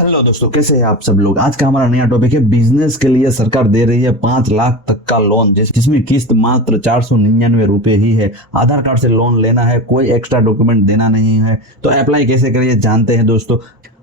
Hello दोस्तों, कैसे हैं आप सब लोग। आज का हमारा नया टॉपिक है बिजनेस के लिए सरकार दे रही है 5 लाख तक का लोन, जिसमें किस्त मात्र 499 रुपए ही है। आधार कार्ड से लोन लेना है, कोई एक्स्ट्रा डॉक्यूमेंट देना नहीं है। तो अप्लाई कैसे करिए जानते हैं दोस्तों।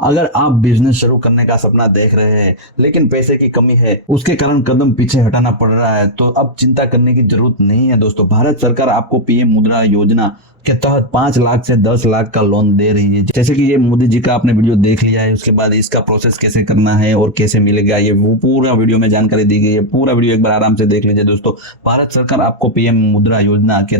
अगर आप बिजनेस शुरू करने का सपना देख रहे हैं लेकिन पैसे की कमी है, उसके कारण कदम पीछे हटाना पड़ रहा है, तो अब चिंता करने की जरूरत नहीं है दोस्तों। भारत सरकार आपको पीएम मुद्रा योजना के तहत 5 लाख से 10 लाख का लोन दे रही है। जैसे कि ये मोदी जी का आपने वीडियो देख लिया है, उसके बाद इसका प्रोसेस कैसे करना है और कैसे मिलेगा, ये वो पूरा वीडियो में जानकारी दी गई है। पूरा वीडियो एक बार आराम से देख लीजिए दोस्तों। भारत सरकार आपको पीएम मुद्रा योजना के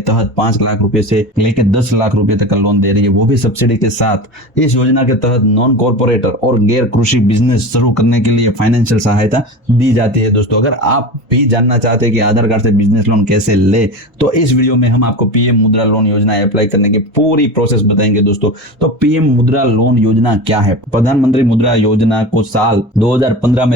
तहत 5 लाख रुपए से लेकर 10 लाख रुपए तक का लोन दे रही है, वो भी सब्सिडी के साथ। इस योजना के तहत नॉन कॉर्पोरेटर और गैर कृषि बिजनेस शुरू करने के लिए फाइनेंशियल सहायता दी जाती है दोस्तों। अगर आप भी जानना चाहते हैं कि आधार कार्ड से बिजनेस लोन कैसे ले, तो इस वीडियो में हम आपको पीएम मुद्रा लोन योजना अप्लाई करने की पूरी प्रोसेस बताएंगे दोस्तों। तो पीएम मुद्रा लोन योजना क्या है? प्रधानमंत्री मुद्रा योजना को साल 2015 में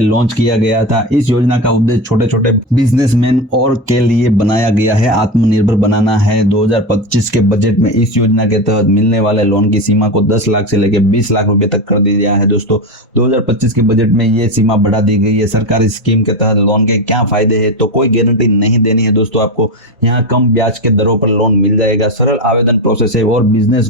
लॉन्च किया गया था। इस योजना का उद्देश्य छोटे छोटे बिजनेसमैन और के लिए बनाया गया है, आत्मनिर्भर बनाना है। 2025 के बजट में इस योजना के तहत मिलने वाले लोन की सीमा को 10 लाख से लेकर 20 लाख रुपए तक कर दिया है दोस्तों। 2025 के बजट में ये सीमा बढ़ा दी गई है। सरकारी स्कीम के तहत लोन के क्या फायदे हैं? तो कोई गारंटी नहीं देनी है दोस्तों आपको। यहाँ कम ब्याज के दरों पर लोन मिल जाएगा, सरल आवेदन प्रोसेस है और बिजनेस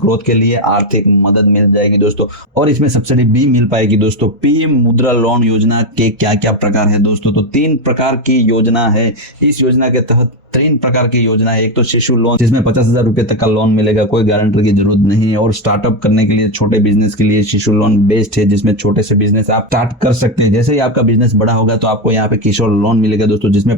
ग्रोथ के लिए आर्थिक मदद मिल जाएगी दोस्तों। और इसमें सब्सिडी भी मिल पाएगी दोस्तों। पीएम मुद्रा लोन योजना के क्या क्या प्रकार है दोस्तों? तो 3 प्रकार की योजना है। इस योजना के तहत 3 प्रकार की योजना है। एक तो शिशु लोन, जिसमें 50,000 रुपए तक का लोन मिलेगा, कोई गारंटर की जरूरत नहीं है। और स्टार्टअप करने के लिए छोटे बिजनेस के लिए शिशु लोन बेस्ट है, जिसमें छोटे से बिजनेस आप स्टार्ट कर सकते हैं। जैसे ही आपका बिजनेस बड़ा होगा तो आपको यहाँ पे किशोर लोन मिलेगा दोस्तों, जिसमें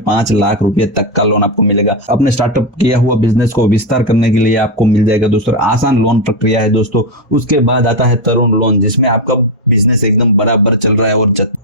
5 लाख रुपए तक का लोन आपको मिलेगा। अपने स्टार्टअप किया हुआ बिजनेस को विस्तार करने के लिए आपको मिल जाएगा दोस्तों। आसान लोन प्रक्रिया है दोस्तों। उसके बाद आता है तरुण लोन, जिसमें आपका बिजनेस एकदम बराबर चल रहा है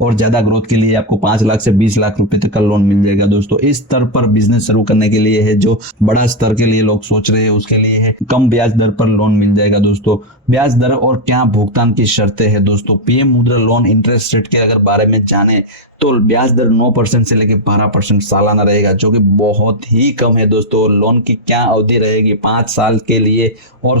और ज्यादा ग्रोथ के लिए आपको 5 लाख से 20 लाख रुपए तक का लोन मिल जाएगा दोस्तों। इस स्तर पर बिजनेस शुरू करने के लिए है, जो बड़ा स्तर के लिए लोग सोच रहे हैं उसके लिए है। कम ब्याज दर पर लोन मिल जाएगा दोस्तों। ब्याज दर और क्या भुगतान की शर्तें हैं दोस्तों? पीएम मुद्रा लोन इंटरेस्ट रेट के अगर बारे में जाने तो ब्याज दर 9% से लेकर 12% सालाना रहेगा, जो कि बहुत ही कम है दोस्तों। लोन की क्या अवधि रहेगी? 5 साल के लिए और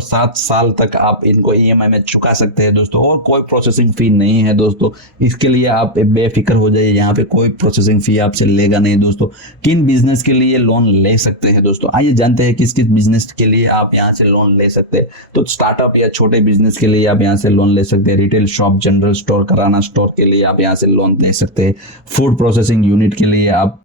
7 साल तक आप इनको ईएमआई में चुका सकते हैं दोस्तों। और कोई प्रोसेसिंग फी नहीं है दोस्तों। इसके लिए आप बेफिक्र हो जाइए, यहाँ पे कोई प्रोसेसिंग फी आपसे लेगा नहीं दोस्तों। किन बिजनेस के लिए लोन ले सकते हैं दोस्तों? आइए जानते हैं किस किस बिजनेस के लिए आप यहाँ से लोन ले सकते हैं। तो स्टार्टअप या छोटे बिजनेस के लिए आप यहाँ से लोन ले सकते हैं। रिटेल शॉप, जनरल स्टोर, किराना स्टोर के लिए आप यहाँ से लोन ले सकते हैं। फूड प्रोसेसिंग यूनिट के लिए आप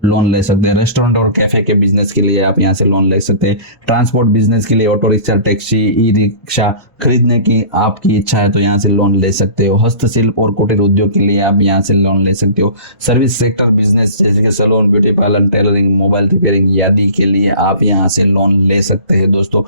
लोन ले सकते हैं। रेस्टोरेंट और कैफे के बिजनेस के लिए आप यहाँ से लोन ले सकते हैं। ट्रांसपोर्ट बिजनेस के लिए auto rickshaw, taxi, e rickshaw खरीदने की आपकी इच्छा है तो यहाँ से लोन ले सकते हो। हस्तशिल्प और कुटीर उद्योग के लिए आप यहाँ से लोन ले सकते हो। सर्विस सेक्टर बिजनेस जैसे कि salon, beauty parlour, tailoring, mobile repairing आदि के लिए आप यहाँ से लोन ले सकते हैं दोस्तों।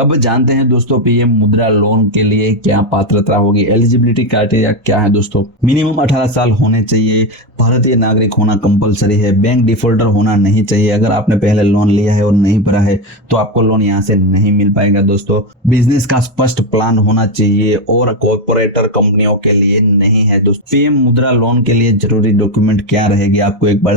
अब जानते हैं दोस्तों पीएम मुद्रा लोन के लिए क्या पात्रता होगी, एलिजिबिलिटी क्राइटेरिया क्या है दोस्तों? मिनिमम 18 साल होने चाहिए। भारतीय नागरिक होना कंपलसरी है। बैंक डिफॉल्टर होना नहीं चाहिए। अगर आपने पहले लोन लिया है और नहीं भरा है तो आपको लोन यहाँ से नहीं मिल पाएगा दोस्तों। बिजनेस का स्पष्ट प्लान होना चाहिए और कॉर्पोरेटर कंपनियों के लिए नहीं है दोस्तों। पीएम मुद्रा लोन के लिए जरूरी डॉक्यूमेंट क्या रहेगी आपको एक बार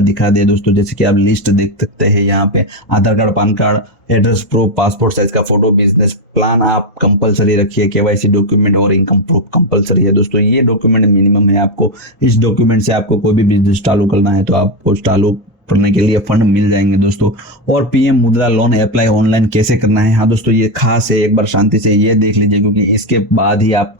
दिखा दे दोस्तों। जैसे कि आप लिस्ट देख सकते हैं यहाँ पे। Aadhaar card, PAN card, address proof, passport size का फोटो, बिजनेस प्लान आप कंपलसरी रखिए। केवाईसी डॉक्यूमेंट और इनकम प्रूफ कंपलसरी है दोस्तों। ये डॉक्यूमेंट मिनिमम है आपको। इस डॉक्यूमेंट से आपको कोई भी बिजनेस चालू करना है तो आपको चालू करने के लिए फंड मिल जाएंगे दोस्तों। और पीएम मुद्रा लोन अप्लाई ऑनलाइन कैसे करना है? हाँ दोस्तों, ये खास है, एक बार शांति से ये देख लीजिए, क्योंकि इसके बाद ही आप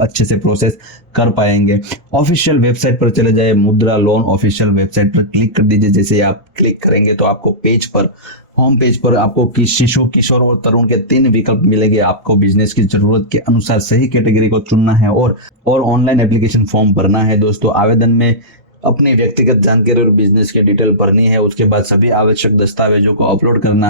अच्छे से प्रोसेस कर पाएंगे। ऑफिशियल वेबसाइट पर चले जाए। मुद्रा लोन ऑफिशियल वेबसाइट पर क्लिक कर दीजिए। जैसे आप क्लिक करेंगे तो आपको पेज पर, होम पेज पर आपको शिशु, किशोर और तरुण के 3 विकल्प मिलेंगे। आपको बिजनेस की जरूरत के अनुसार सही कैटेगरी को चुनना है और ऑनलाइन एप्लीकेशन फॉर्म भरना है दोस्तों। आवेदन में अपनी व्यक्तिगत जानकारी और बिजनेस की डिटेल भरनी है। उसके बाद सभी आवश्यक दस्तावेजों को अपलोड करना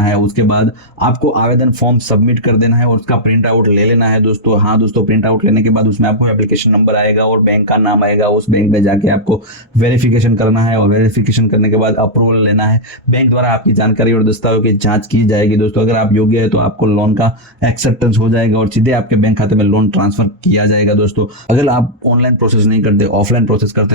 है। उसके बाद आपको आवेदन फॉर्म सबमिट कर देना है और उसका प्रिंट आउट ले लेना है दोस्तों। हाँ दोस्तों, प्रिंट आउट लेने के बाद उसमें आपको एप्लीकेशन नंबर आएगा और बैंक का नाम आएगा। उस बैंक में जाके आपको वेरिफिकेशन करना है और वेरिफिकेशन करने के बाद अप्रूवल लेना है। बैंक द्वारा आपकी जानकारी और दस्तावेजों की जांच की जाएगी दोस्तों। अगर आप योग्य है तो आपको लोन का एक्सेप्टेंस हो जाएगा और सीधे आपके बैंक खाते में लोन ट्रांसफर किया जाएगा दोस्तों। अगर आप ऑनलाइन प्रोसेस नहीं करते, ऑफलाइन प्रोसेस करते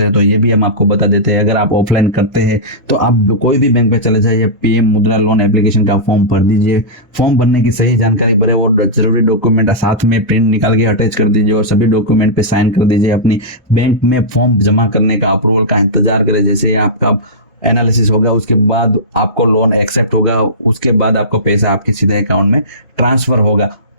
हैं, तो ये भी हम आपको बता देते हैं। अगर आप ऑफलाइन करते हैं तो आप कोई भी बैंक पे चले जाइए, पीएम मुद्रा लोन एप्लीकेशन का फॉर्म भर दीजिए। फॉर्म भरने की सही जानकारी भरे और जरूरी डॉक्यूमेंट साथ में प्रिंट निकाल के अटैच कर दीजिए और सभी डॉक्यूमेंट पे साइन कर दीजिए। अपनी बैंक में फॉर्म जमा करने का, अप्रूवल का इंतजार करें। जैसे आपका एनालिसिस होगा उसके बाद आपको लोन एक्सेप्ट होगा, उसके बाद आपको पैसा आपके सीधे अकाउंट में ट्रांसफर होगा।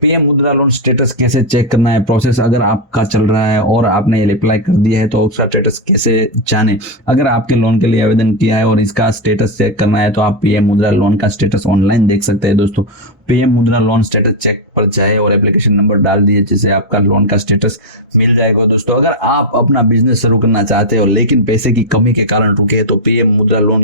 पीएम मुद्रा लोन स्टेटस कैसे चेक करना है, प्रोसेस अगर आपका चल रहा है और आपने अप्लाई कर दिया है तो उसका स्टेटस कैसे जाने। अगर आपके लोन के लिए आवेदन किया है और इसका स्टेटस चेक करना है तो आप पीएम मुद्रा लोन का स्टेटस ऑनलाइन देख सकते हैं दोस्तों। पीएम मुद्रा लोन स्टेटस चेक पर जाए और एप्लीकेशन नंबर डाल दिए, जिससे आपका लोन का स्टेटस मिल जाएगा दोस्तों। अगर आप अपना बिजनेस शुरू करना चाहते हो लेकिन पैसे की कमी के कारण रुके हैं तो पीएम मुद्रा लोन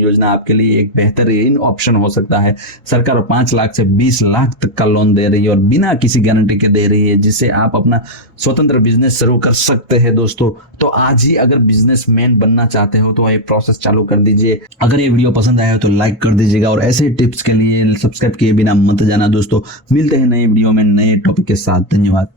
योजना आपके लिए एक बेहतरीन ऑप्शन हो सकता है। सरकार 5 लाख से 20 लाख तक का लोन दे रही है और बिना किसी गारंटी के दे रही है, जिससे आप अपना स्वतंत्र बिजनेस शुरू कर सकते हैं दोस्तों। तो आज ही अगर बिजनेसमैन बनना चाहते हो तो ये प्रोसेस चालू कर दीजिए। अगर ये वीडियो पसंद आया हो तो लाइक कर दीजिएगा और ऐसे टिप्स के लिए सब्सक्राइब किए बिना मत जाना दोस्तों। मिलते हैं नए वीडियो में नए टॉपिक के साथ। धन्यवाद।